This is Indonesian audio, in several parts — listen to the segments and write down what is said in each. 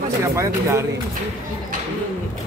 Persiapannya 3 hari.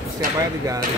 Persiapannya 3 hari.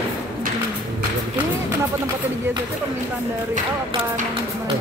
Ini kenapa tempatnya di JCC, permintaan dari Al apa emang gimana?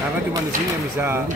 Karena cuma di sini yang bisa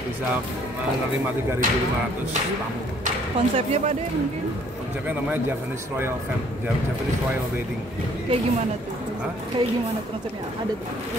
menerima 3.500 tamu. Konsepnya Pak De mungkin? Konsepnya namanya Japanese Royal Wedding. Kayak gimana tuh? Hah? Kayak gimana tuh konsepnya? Ada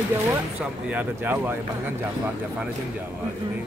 Jawa? Ya ada Jawa, ya pasti kan Japanese yang Jawa. Jadi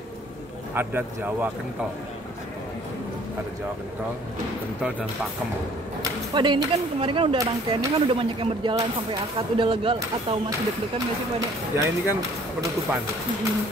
adat Jawa kental. Ada Jawa kental dan pakem. Pada ini kan kemarin kan udah rangkaiannya kan udah banyak yang berjalan sampai akad, udah legal atau masih deg-degan nggak sih Pada? Ya ini kan penutupan.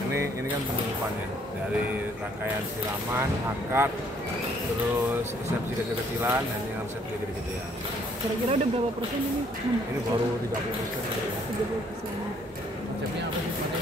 Ini kan penutupannya dari rangkaian siraman, akad, terus resepsi kecil-kecilan, dan ini resepsi gede-gedean. Kira-kira udah berapa persen ini? Ini baru 30%. 30%. Konsepnya apa sih Pada?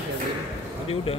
Tadi udah.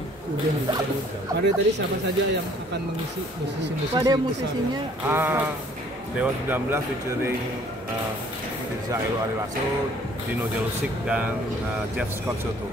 Pada tadi siapa saja yang akan mengisi musisi-musisi? Pada musisinya Dewa 19 featuring Firza Elo Arilaso, Dino Jelusik, dan Jeff Scott Soto.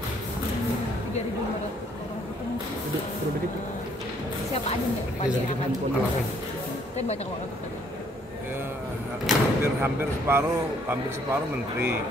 3.500 orang. Siapa aja nih? Kan banyak banget. Ya, hampir separuh menteri,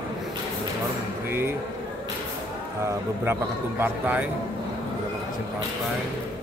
beberapa ketum partai,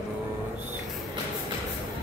terus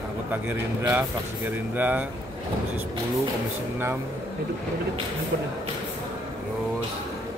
anggota Gerindra, fraksi Gerindra, Komisi 10, Komisi 6, terus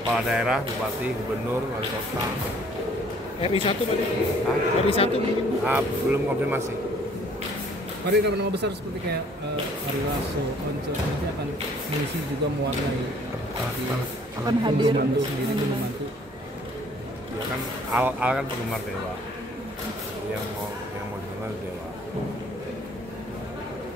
kepala daerah, bupati, gubernur, wali kota. RI 1 Pak? RI 1 mungkin? Belum konfirmasi. Mari nama besar seperti kayak Ari Lasso, Once nanti akan mengisi juga mewarnai Akan hadir sendiri membantu. Ya kan Al kan penggemar Dewa. Yang mau dikenal Dewa.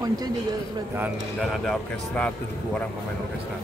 Once juga berarti. Dan ada orkestra, 70 orang pemain orkestra.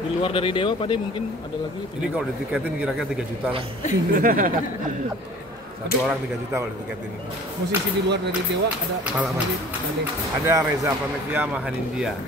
Di luar dari Dewa Pada mungkin ada lagi. Ini kalau ditiketin kira-kira 3 juta lah. Satu orang 3 juta kalau ditiketin. Musisi di luar dari Dewa ada Ada Reza Pranevia sama Hanindia.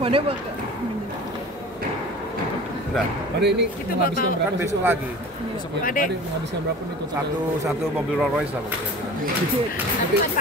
Pada bakal. Udah. Pada ini menghabiskan berapa? Kan besok lagi. Pada menghabiskan berapa nih total? Satu mobil Rolls Royce lah.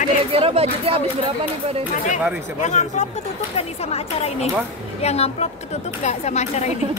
Kira-kira budgetnya habis berapa nih Pada? Setiap hari Yang saya amplop di sini. ketutup gak nih sama acara ini? Apa? Yang amplop ketutup gak sama acara ini?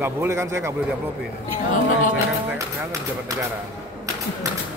Nggak boleh kan, saya nggak boleh diaplopin. Saya kan pejabat negara.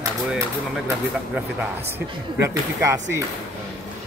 Nggak boleh, itu namanya gratifikasi.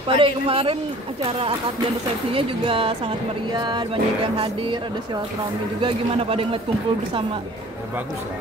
Pada kemarin acara akad dan resepsinya juga sangat meriah, banyak yang hadir, ada silaturahmi juga. Gimana Pada ngeliat kumpul bersama? Ya bagus lah.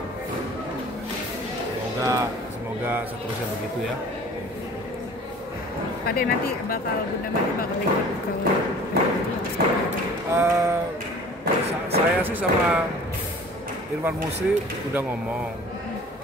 Semoga seterusnya begitu ya. Pada nanti Bunda Maya bakal ikut ke Saya sih sama Irfan Musri udah ngomong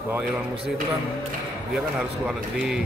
bahwa Irfan Musri itu kan dia kan harus keluar negeri.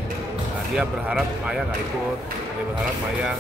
Nah, dia berharap Maya nggak ikut. Dia berharap Maya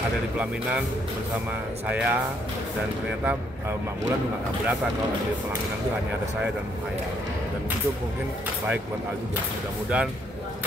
ada di pelaminan bersama saya, dan ternyata Mbak Mulan juga nggak keberatan kalau di pelaminan itu hanya ada saya dan Maya. Dan itu mungkin baik buat Al juga. Mudah-mudahan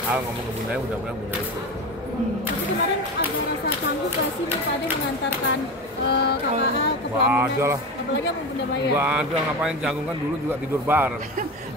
Al ngomong ke Bundanya, mudah-mudahan Bunda ikut. Tapi kemarin agak rasa canggung gak sih nih Pada mengantarkan kakak Al ke Wah, ada lah. apalagi sama Bunda Maya? Nggak ada, ngapain canggung, kan dulu juga tidur bareng.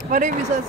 Pada bisa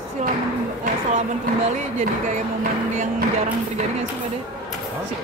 salaman kembali jadi kayak momen yang jarang terjadi nggak sih Pada?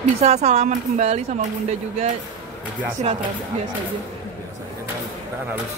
Bisa salaman kembali sama Bunda juga. Ya, biasa. Silaturahmi biasa aja. Biasa aja kan, kita kan harus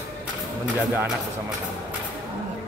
menjaga anak bersama-sama.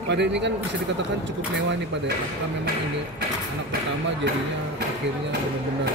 Pada ini kan bisa dikatakan cukup mewah nih Pada. Apakah memang ini anak pertama jadinya akhirnya benar-benar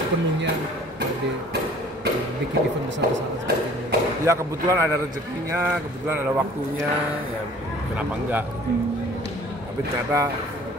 sepenuhnya Pada bikin event besar-besaran seperti ini? Ya kebetulan ada rezekinya, kebetulan ada waktunya, ya kenapa enggak? Tapi ternyata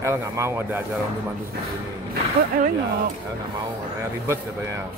El nggak mau ada acara untuk mantu seperti ini. Oh, El nggak mau? El nggak mau, katanya ribet katanya.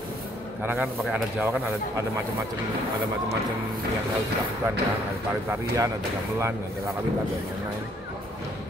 Karena kan pakai adat Jawa kan ada macam-macam yang harus dilakukan kan, ada tari-tarian, ada gamelan, ada larawit, ada lain-lain.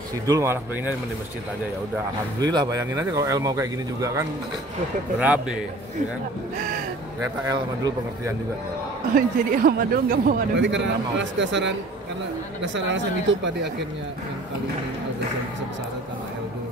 Sidul malah pengennya di masjid aja, ya udah alhamdulillah. Bayangin aja kalau El mau kayak gini juga kan berabe, ya kan? Ternyata El sama dulu pengertian juga. Oh, jadi Ahmad dulu nggak mau ada. Berarti karena dasar alasan itu Pada akhirnya yang kali ini Al-Ghazali besar-besaran karena El dulu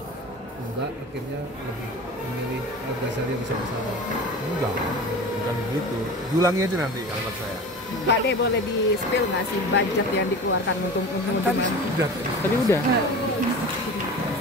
enggak, akhirnya lebih memilih Al-Ghazali bisa bersama. Enggak, bukan begitu. Diulangi aja nanti kalimat saya. Pak De boleh di spill nggak sih budget yang dikeluarkan untuk Tadi sudah. Tadi udah.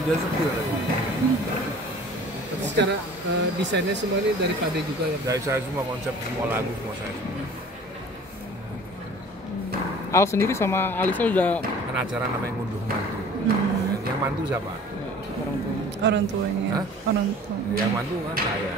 Sudah sepi lah. Tapi secara desainnya semua ini dari Pade juga ya. Dari saya semua konsep, semua lagu, semua saya semua. Al sendiri sama Alisa udah Kan acara namanya ngunduh mantu. Yang mantu siapa? orang tua. Orang tuanya. Hah? Orang tua. Yang mantu kan saya.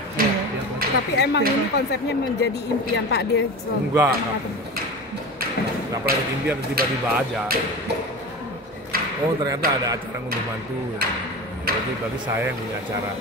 Tapi emang ini konsepnya menjadi impian Pak De. Enggak pernah impian, tiba-tiba aja. Oh ternyata ada acara ngunduh mantu. Jadi berarti saya yang punya acara.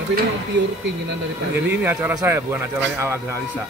Tapi ini pure keinginan dari Pade. Jadi ini acara saya, bukan acaranya Al dan Alisa.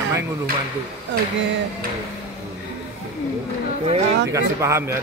Namanya ngunduh mantu. Oke. Dikasih paham ya.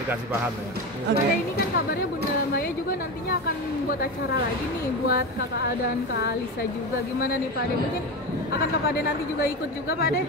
Oke. Ini kan kabarnya Bunda Maya juga nantinya akan buat acara lagi nih buat Kakak A dan Kak Alisa juga. Gimana nih Pak De? Mungkin akan Kak Ade nanti juga ikut juga Pak De?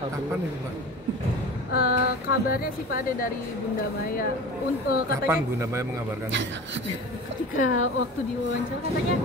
Kapan ini Mbak? Kabarnya sih Pak De dari Bunda Maya. Kapan Katanya Bunda Maya mengabarkan ini? ketika waktu diwawancara katanya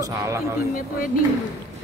salah kali. intimate wedding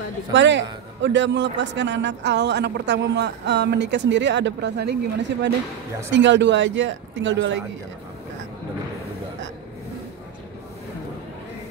Pak De. Pak De, udah melepaskan anak pertama menikah sendiri, ada perasaannya gimana sih Pak De? Biasa. Tinggal dua aja, tinggal dua Biasa lagi. aja, nggak apa-apa. Udah begitu juga.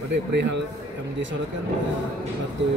Pade perihal yang menjadi sorot kan waktu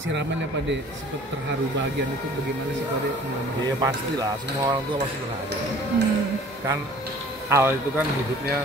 siramannya Pade sempat terharu bahagian itu bagaimana sih Pade? Iya pastilah, semua orang tua pasti berharap. Kan Al itu kan hidupnya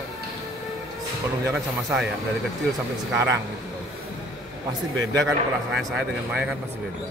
sepenuhnya kan sama saya dari kecil sampai sekarang gitu. Pasti beda kan perasaan saya dengan Maya kan pasti beda.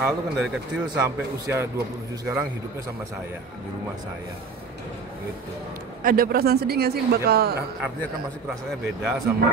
Al itu kan dari kecil sampai usia 27 sekarang hidupnya sama saya di rumah saya gitu. Ada perasaan sedih nggak sih bakal? Ya, artinya kan pasti perasaannya beda sama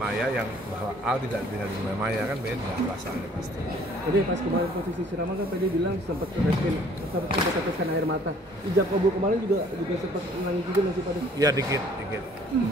Maya yang bahwa Al tidak tinggal di rumah Maya kan beda perasaannya pasti. Jadi pas kemarin posisi siraman kan PD bilang sempat teteskan air mata. Ijab kabul kemarin juga sempat nangis juga nggak sih Pak? Iya dikit.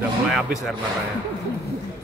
Udah mulai habis air matanya.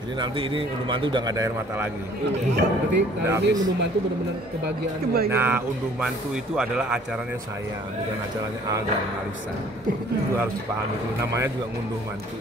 Jadi nanti ini unduh mantu udah nggak ada air mata lagi. Berarti Udah kali ini habis. menurut mantu benar-benar kebahagiaan. Nah unduh mantu itu adalah acaranya saya, bukan acaranya Al dan Alisa. Itu harus dipahami dulu. Namanya juga ngunduh mantu.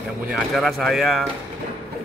Yang punya acara saya,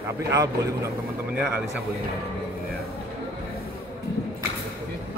tapi Al boleh undang teman-temannya, Alisa boleh undang teman-temannya.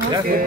Oke.